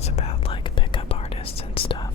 videos about like pickup artists and stuff.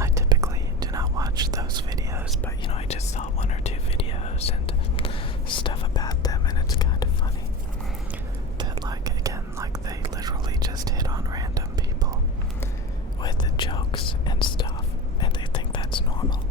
I typically do not watch those videos, but I just saw one or two videos and stuff about them, and it's kind of funny that like they literally just hit on random people with the jokes and stuff, and they think that's normal.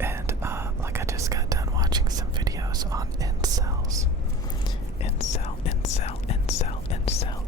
And I just got done watching some videos on incels.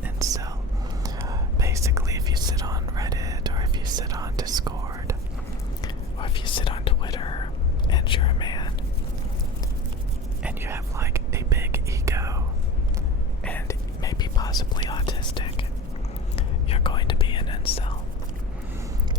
Incel. Basically, if you sit on Reddit, or if you sit on Discord, or if you sit on Twitter and you're a man and you have like a big ego and maybe possibly autistic, you're going to be an incel.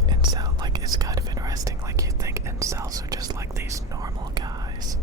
Incel, like, it's kind of interesting. Like, you think incels are just like these normal guys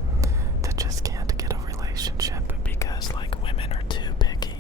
that just can't get a relationship because like women are too picky.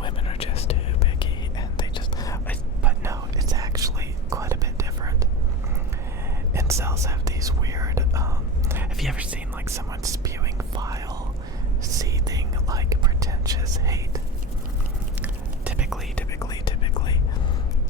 Women are just too picky, and but no, it's actually quite a bit different. Incels have these weird, have you ever seen like someone spewing vile, seething, like pretentious hate? Typically,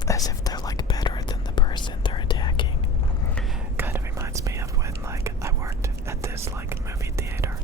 as if they're like better than the person they're attacking. Kind of reminds me of when like I worked at this like movie theater,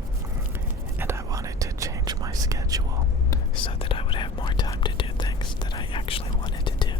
and I wanted to change my schedule so that I would have more time to do things that I actually wanted to do.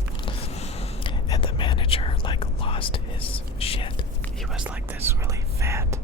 And the manager like lost his shit. He was like this really fat,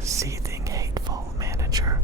seething, hateful manager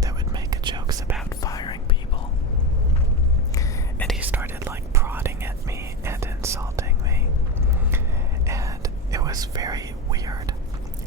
that would make jokes about firing people. And he started like prodding at me and insulting me. And it was very weird.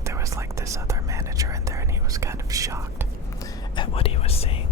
There was like this other manager in there, and he was kind of shocked at what he was seeing.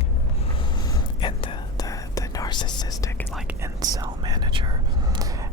And the narcissistic like incel manager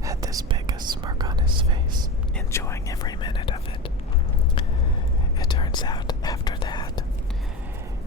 had this big smirk on his face, enjoying every minute of it. It turns out after that,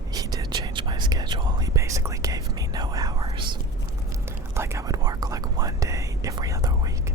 he did change my schedule. He basically gave me no hours. Like, I would work like one day every other week.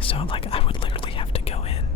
So like I would literally have to go in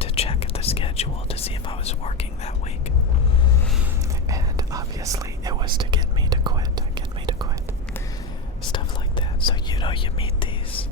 to check the schedule to see if I was working that week. And obviously it was to get me to quit. Stuff like that. So you meet these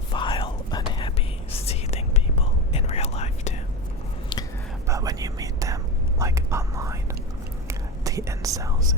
vile, unhappy, seething people in real life too. But when you meet them like online, the incels,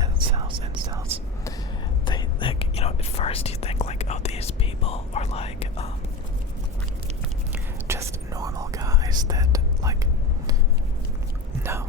they like, at first you think like, oh, these people are like just normal guys that like, no,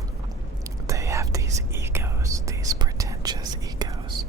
they have these egos, these pretentious egos,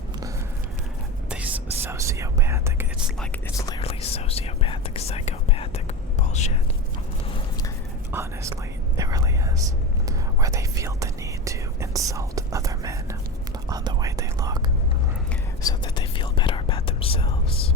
these sociopathic, it's literally sociopathic, psychopathic bullshit. Honestly, it really is. Where they feel the need to insult other men on the way they look so that they feel better about themselves.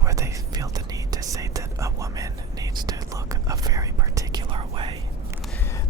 Where they feel the need to say that a woman needs to look a very particular way.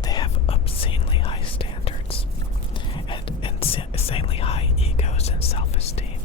They have obscenely high standards and insanely high egos and self-esteem.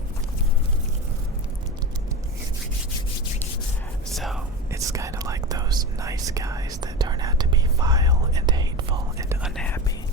So it's kind of like those nice guys that turn out to be vile and hateful and unhappy.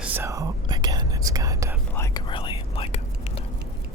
So again, it's kind of like really like,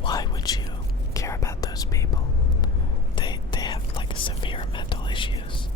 why would you care about those people? They have like severe mental issues.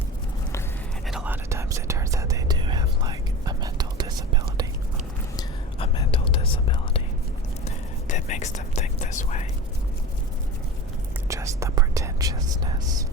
And a lot of times it turns out they do have like a mental disability. That makes them think this way. Just the pretentiousness,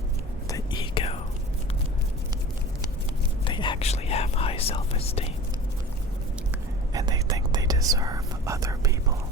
the ego. They actually have high self-esteem. And they think they deserve other people.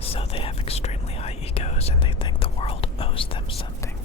So they have extremely high egos, and they think the world owes them something.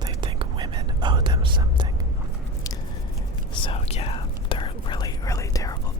They think women owe them something. So yeah, they're really, really terrible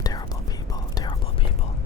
people.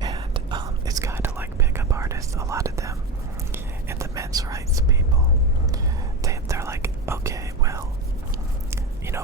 And it's kind of like pickup artists, a lot of them, and the men's rights people. They're like, okay, well,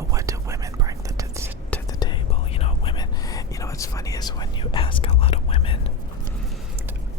what do women bring to the table? Women, what's funny is when you ask a lot of women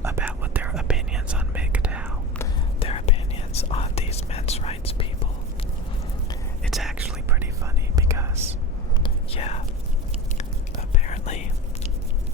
about what their opinions on MGTOW, their opinions on these men's rights people, it's actually pretty funny because, yeah, apparently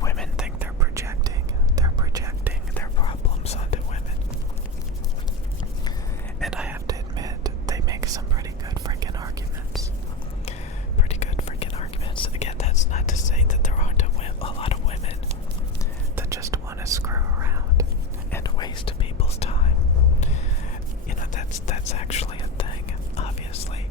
women think they're projecting their problems onto